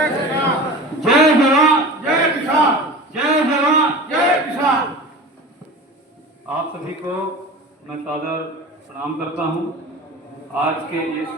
जय जवान जय किसान, जय जवान जय किसान। आप सभी को मैं सादर प्रणाम करता हूं। आज के इस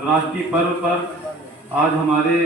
राष्ट्रीय पर्व पर आज हमारे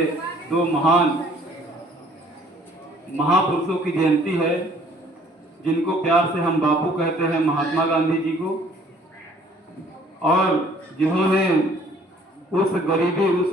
दो महान महापुरुषों की जयंती है, जिनको प्यार से हम बापू कहते हैं, महात्मा गांधी जी को, और जिन्होंने उस गरीबी, उस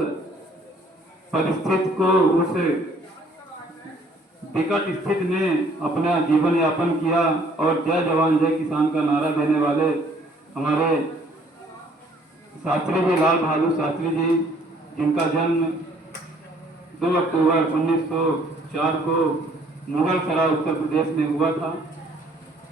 परिस्थिति को, उस विकट स्थिति में अपना जीवन यापन किया और जय जवान जय किसान का नारा देने वाले हमारे शास्त्री जी, लाल बहादुर शास्त्री जी, जिनका जन्म 2 अक्टूबर 1904 को मुगल सराय उत्तर प्रदेश में हुआ था।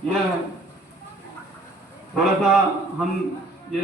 यह थोड़ा सा हम ये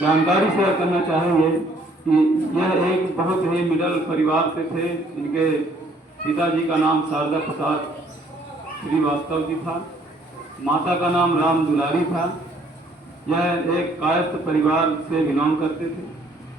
जानकारी शेयर करना चाहेंगे कि यह एक बहुत ही मिडिल परिवार से थे। इनके पिताजी का नाम शारदा प्रसाद श्रीवास्तव जी था, माता का नाम राम दुलारी था। यह एक कायस्थ परिवार से बिलोंग करते थे,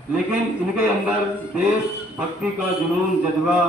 लेकिन इनके अंदर देशभक्ति का जुनून, जज्बा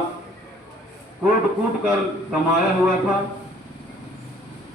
कूट कूट कर समाया हुआ था।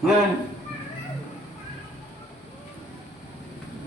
यह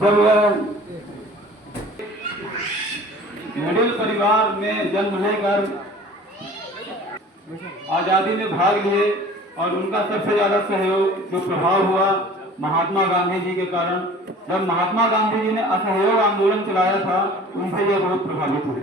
जब मिडिल परिवार में जन्म लेकर आजादी में भाग लिए और उनका सबसे ज्यादा सहयोग जो प्रभाव हुआ महात्मा गांधी जी के कारण। जब महात्मा गांधी जी ने असहयोग आंदोलन चलाया था, उनसे ये बहुत प्रभावित हुए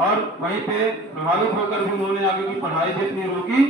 और वहीं पे प्रभावित होकर भी उन्होंने आगे की पढ़ाई भी अपनी रोकी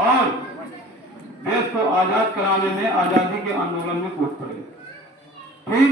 और देश को आजाद कराने में आजादी के आंदोलन में कूद पड़े। ठीक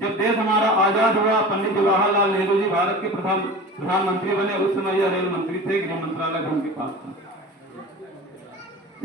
जब देश हमारा आजाद हुआ, पंडित जवाहरलाल नेहरू जी भारत के प्रधानमंत्री बने। उस समय यह रेल मंत्री थे, गृह मंत्रालय भी उनके पास था।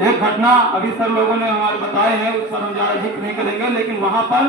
एक घटना अभी सर लोगों ने हमारे बताए हैं, उस पर हम ज्यादा जिक्र नहीं करेंगे, लेकिन वहां पर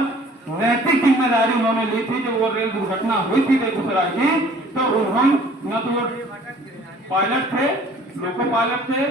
नैतिक जिम्मेदारी उन्होंने ली थी। जब वो रेल दुर्घटना हुई थी बेगूसराय की, तो उन्होंने न तो वो पायलट थे, लोको पायलट थे,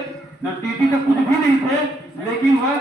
न टीटी थे, कुछ भी नहीं थे, लेकिन वह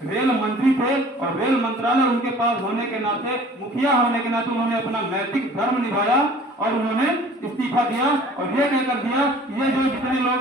रेल मंत्री थे और रेल मंत्रालय उनके पास होने के नाते, मुखिया होने के नाते उन्होंने अपना नैतिक धर्म निभाया और उन्होंने इस्तीफा दिया और ये कहकर दिया ये जो जितने लोग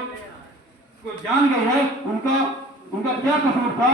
को जान गए हैं उनका क्या कसूर था,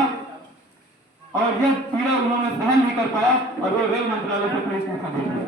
और यह पीड़ा उन्होंने सहन नहीं कर पाया और वो रेल मंत्रालय से अपना इस्तीफा दे दिया।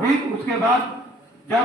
ठीक उसके बाद जब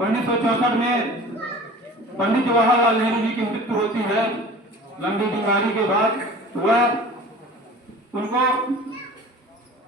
1964 में पंडित जवाहरलाल नेहरू जी की मृत्यु होती है लंबी बीमारी के बाद, वह उनको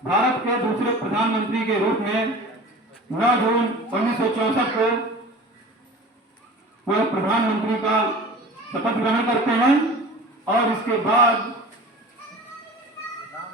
भारत के दूसरे प्रधानमंत्री के रूप में 9 जून 1964 को वह प्रधानमंत्री का शपथ ग्रहण करते हैं। और इसके बाद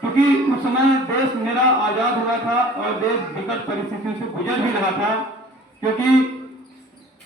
क्योंकि उस समय देश मेरा आजाद हुआ था और देश विकट परिस्थितियों से गुजर भी रहा था, क्योंकि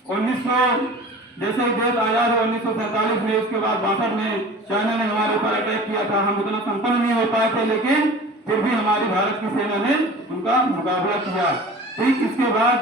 1900 जैसे ही देश आजाद हुआ 1947 में, उसके बाद 62 में चाइना ने हमारे ऊपर अटैक किया था। हम उतना संपन्न नहीं हो पाए थे, लेकिन फिर भी हमारी भारत की सेना ने उनका मुकाबला किया। ठीक इसके बाद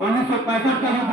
1965 का युद्ध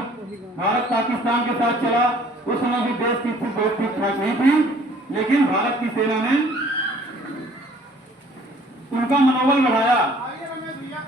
भारत पाकिस्तान के साथ चला। उस समय भी देश की स्थिति बहुत ठीक ठाक नहीं थी, लेकिन भारत की सेना ने उनका मनोबल बढ़ाया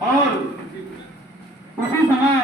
और उसी समय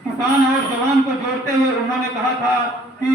किसान और जवान को जोड़ते हुए उन्होंने कहा था कि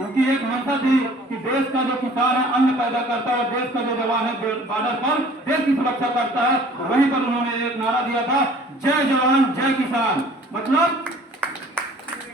उनकी एक मंशा थी कि देश का जो किसान है अन्न पैदा करता है और देश का जो जवान है बॉर्डर पर देश की सुरक्षा करता है। वहीं पर उन्होंने एक नारा दिया था, जय जवान जय किसान। मतलब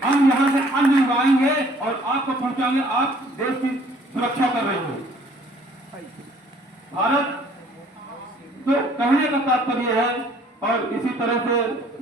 हम यहाँ से अन्न मंगवाएंगे और आपको पहुंचाएंगे, आप देश की सुरक्षा कर रहे हो। भारत तो कहने का तात्पर्य है। और इसी तरह से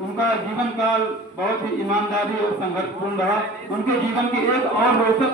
उनका जीवन काल बहुत ही ईमानदारी और संघर्षपूर्ण रहा। उनके जीवन की एक और रोचक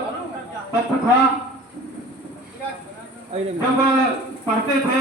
तथ्य था, जब पढ़ते थे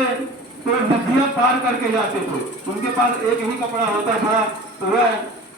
तो नदियां पार करके जाते थे। उनके पास एक ही कपड़ा होता था, तो वह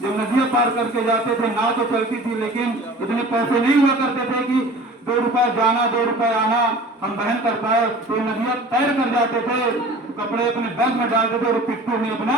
जब नदियां पार करके जाते थे, नाव तो चलती थी लेकिन इतने पैसे नहीं हुआ करते थे कि 2 रुपए जाना 2 रुपए आना हम वहन कर पाए। तो नदियां तैर कर जाते थे, कपड़े अपने बैग में डालते थे और पिट्ठू में अपना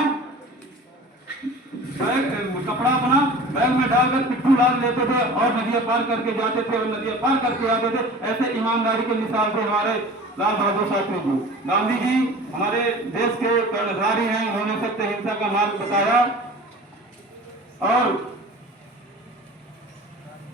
कपड़ा अपना बैग में डालकर पिट्ठू डाल लेते थे और नदियां पार करके जाते थे और नदियां पार करके आते थे। ऐसे ईमानदारी के मिसाल से हमारे लाल बहादुर शास्त्री जी। गांधी जी हमारे देश के कर्णधारी हैं, उन्होंने सत्य हिंसा का मार्ग बताया और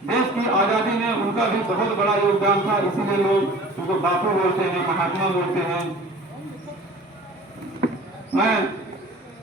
देश की आजादी में उनका भी बहुत बड़ा योगदान था, इसीलिए लोग उनको बापू बोलते हैं, महात्मा बोलते हैं। मैं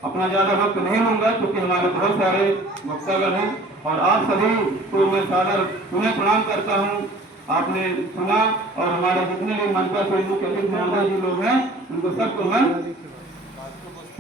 अपना ज्यादा वक्त नहीं लूंगा क्योंकि हमारे बहुत सारे वक्तागण हैं और आप सभी को मैं सादर उन्हें प्रणाम करता हूँ। आपने सुना और हमारे जितने भी मनपा से जी लोग हैं उनको सबको मैं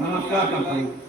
नमस्कार करता हूँ।